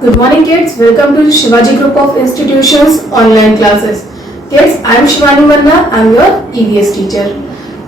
Good morning kids, welcome to Shivaji Group of Institutions online classes. Kids, I am Shivani Manna, I am your EVS teacher.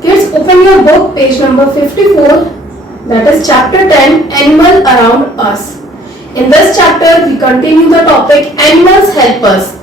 Kids, open your book page number 54, that is chapter 10, Animal Around Us. In this chapter, we continue the topic Animals Help Us.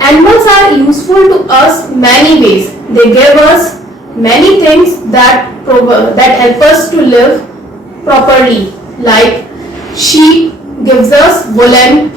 Animals are useful to us many ways. They give us many things that help us to live properly, like sheep gives us woolen,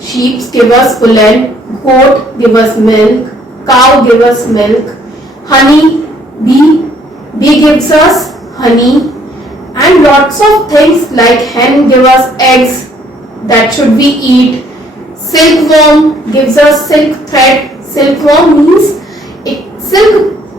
sheep give us woolen, goat give us milk, cow give us milk, honey, bee gives us honey, and lots of things like hen give us eggs that should we eat. Silkworm gives us silk thread. Silkworm means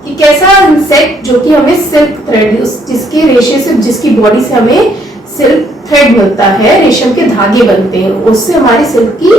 एक ऐसा insect जो कि हमें silk thread, जिसके रेशे से, जिसकी body से हमें सिल्क थ्रेड मिलता है, रेशम के धागे बनते हैं, उससे हमारी सिल्क की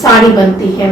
साड़ी बनती है.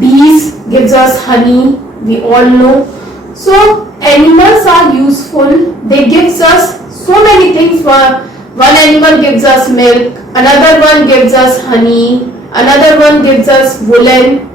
Bees gives us honey, we all know. So animals are useful. They gives us so many things. One animal gives us milk, another one gives us honey, another one gives us woolen,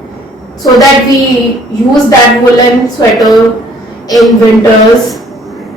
so that we use that woolen sweater in winters.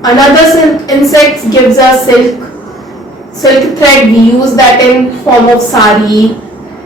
Another insect gives us silk thread. We use that in form of sari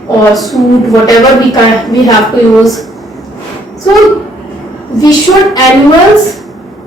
or suit, whatever we have to use. So animals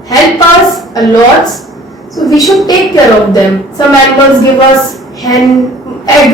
help us a lot, so we should take care of them. Some animals give us egg,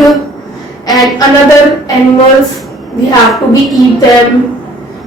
and another animals we have to eat them,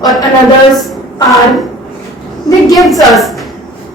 or another's are they gives us.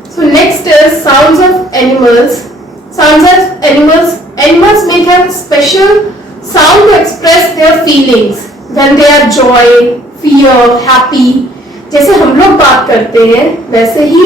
So next is sounds of animals. Sounds of animals make a special sound to express their feelings when they are joy, fear, happy. जैसे हम लोग बात करते हैं वैसे ही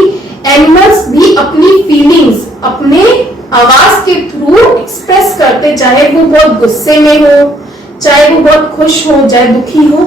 animals भी अपनी feelings अपने आवाज के थ्रू एक्सप्रेस करते, चाहे वो बहुत गुस्से में हो, चाहे वो बहुत खुश हो, चाहे दुखी हो,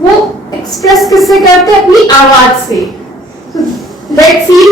वो एक्सप्रेस किससे करते हैं? अपनी आवाज से. Let's see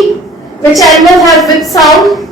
which animal have which sound.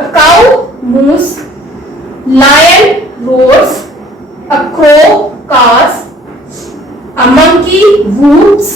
A cow moves, lion roars, a crow caws, a monkey whoops,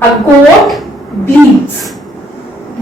a goat bleats.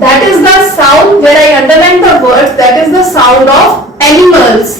That is the sound where I underline the words. That is the sound of animals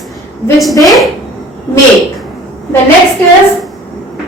which they make. The next is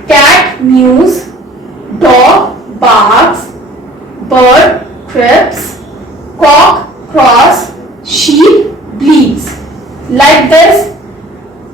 cat mews, dog barks, bird chirps, cock crows, sheep bleats. Like this,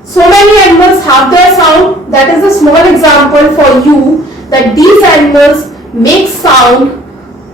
so many animals have their sound. That is a small example for you that these animals make sound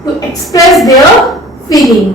to express their feeling.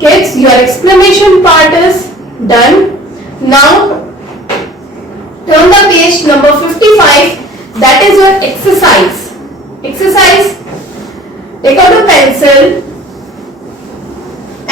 Kids, your explanation part is done. Now turn the page number 55. That is your exercise. Exercise. Take out a pencil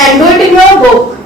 and do it in your book.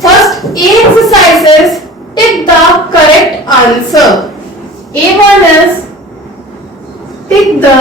First, A exercise is tick the correct answer. A1 is tick the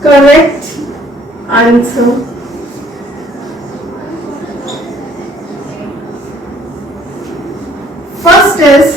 correct answer. First is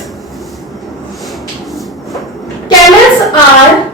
camels are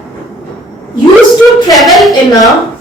used to travel in a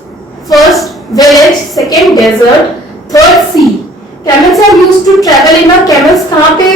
first village, second desert, third sea. Camels are used to travel in a. Camels कहाँ पे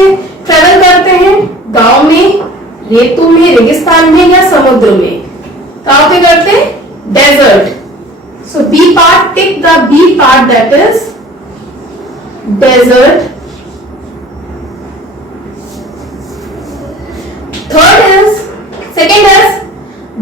travel करते हैं? गांव में, रेतों में, रेगिस्तान में या समुद्र में. कहाँ पे करते हैं? Desert. So B part, tick the B part, that is desert. Second is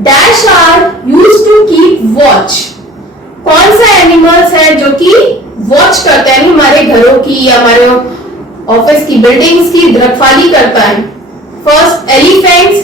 dash are used to keep watch. कौन सा एनिमल्स है जो कि वॉच करता है, हमारे घरों की या हमारे ऑफिस की, बिल्डिंग्स की रखवाली करता है? First elephants,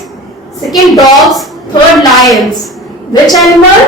second dogs, third Lions. Which animal?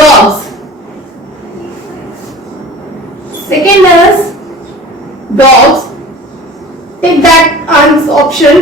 Dogs. Second is dogs. Tick that option.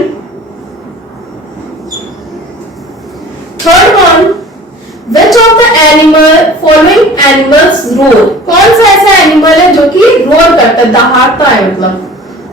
Following animals roar. कौन सा ऐसा एनिमल है जो कि रोर करता है, दहाड़ता है मतलब.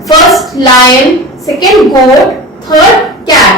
First lion, second goat, third cat.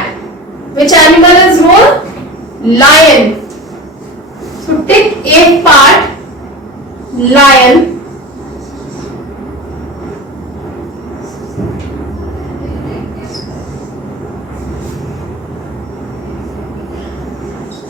Which animal is roar? Lion. So tick a part, lion.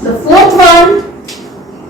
The fourth one,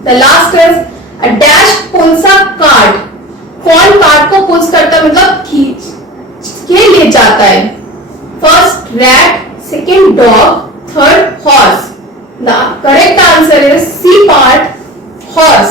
the last is a dash pulls a cart. कौन कार्ट को पुल्स करता है मतलब खींच के ले जाता है. First rat, second dog, third horse. The correct answer is C part, horse.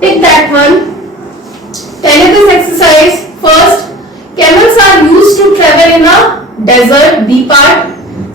Take that one. Tell you this exercise. First, camels are used to travel in a desert, B part.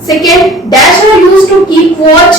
Second, dash are used to keep watch,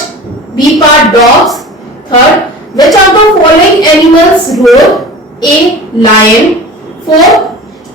B part, dogs. Third, which of the following animals roar? A, lion. Fourth,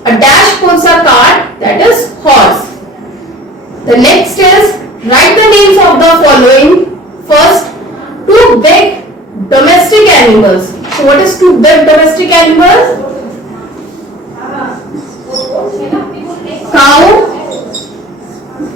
a dash pulls a cart, that is horse. The next is write the names of the following. First, two big domestic animals. So what is two big domestic animals? Cow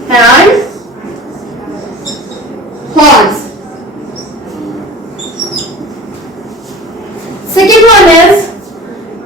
and horse. Second one is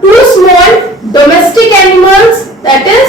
two small domestic animals, that is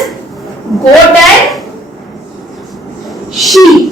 goat and sheep.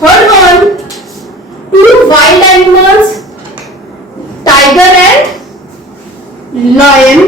Third one, two wild animals, tiger and lion.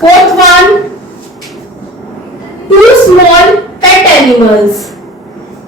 Fourth one, two small pet animals.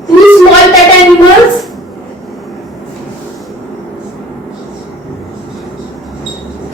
Two small pet animals.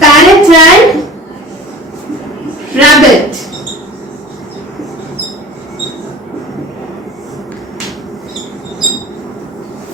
Parrot and rabbit.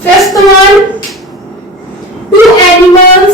Fifth one, two animals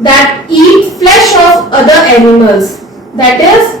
that eat flesh of other animals, that is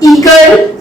eagle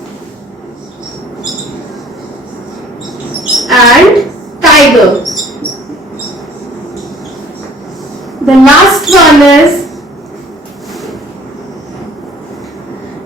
and tiger. The last one is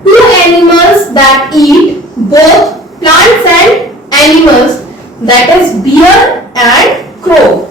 two animals that eat both plants and animals, that is bear and crow.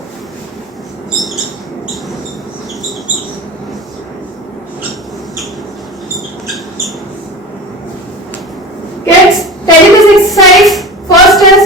Kids, tell you this exercise. First is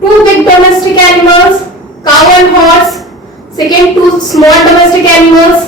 two big domestic animals, cow and horse. Second, two small domestic animals,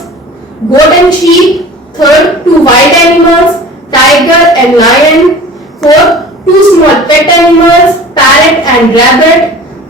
goat and sheep. Third, two wild animals, tiger and lion. Fourth, two small pet animals, parrot and rabbit.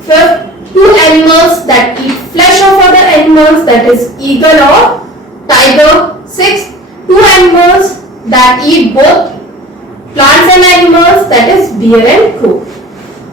Fifth, two animals that eat flesh of other animals, that is eagle or tiger. Sixth, two animals that eat both plants and animals, that is bear and crow.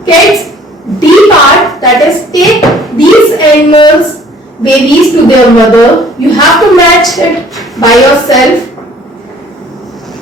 Kids, D part, that is take these animals, babies, to their mother. You have to match it by yourself.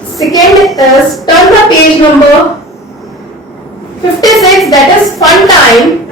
Second is turn the page number 56, that is fun time.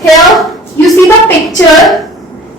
Here you see the picture,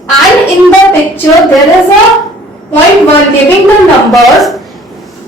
and in the picture there is a point 1 giving the numbers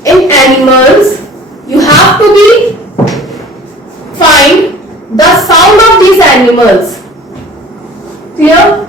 in animals. You have to be find the sound of these animals. Clear?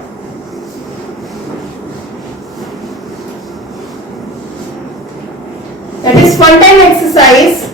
That is fun time exercise.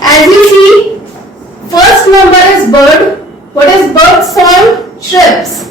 As you see, first number is bird. What is bird sound? Chirps.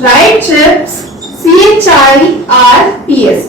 Right? Chirps. C-H-I-R-P-S.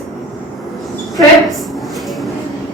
Chirps.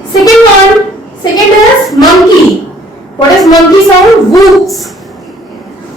Second one. Second is monkey. What is monkey sound? Whoops.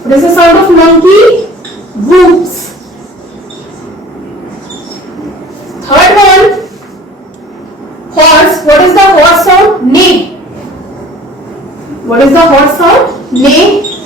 What is the sound of monkey? Whoops. Third one. Horse. What is What is the hot sound? Neigh.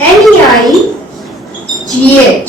Neigh.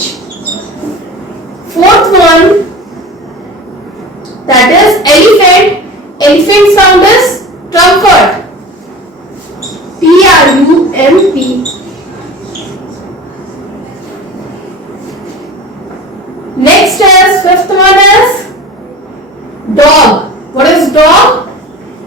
Fourth one, that is elephant. Elephant sound is trumpet. Trump. Next is fifth one is dog. What is dog?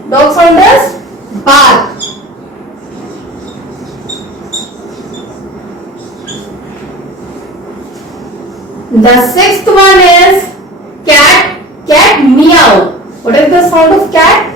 Dog sound is bark. The sixth one is cat. Cat meow. What is the sound of cat?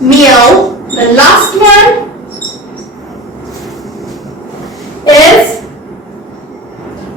Meow. The last one is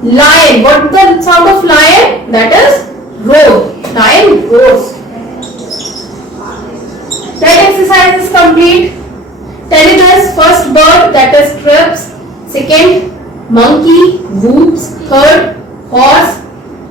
lion. What is the sound of lion? That is roar. Lion roars. That exercise is complete. Tell it as first bird, that is trips. Second, monkey, whoops. Third, horse,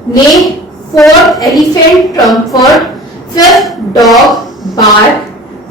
neigh. Fourth, elephant, trumpet. Fifth, dog, bark.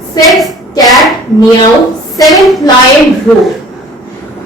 Sixth, cat, meow. Seventh, lion, roar.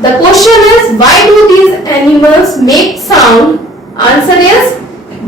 The question is, why do these animals make sound? Answer is,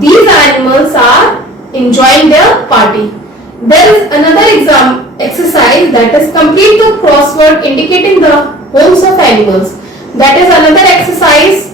these animals are enjoying their party. There is another exercise, that is complete the crossword indicating the homes of animals. That is another exercise,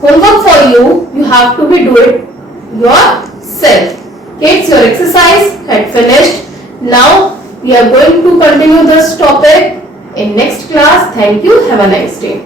homework for you. You have to do it yourself. Kids, your exercise had finished. Now we are going to continue this topic in next class. Thank you. Have a nice day.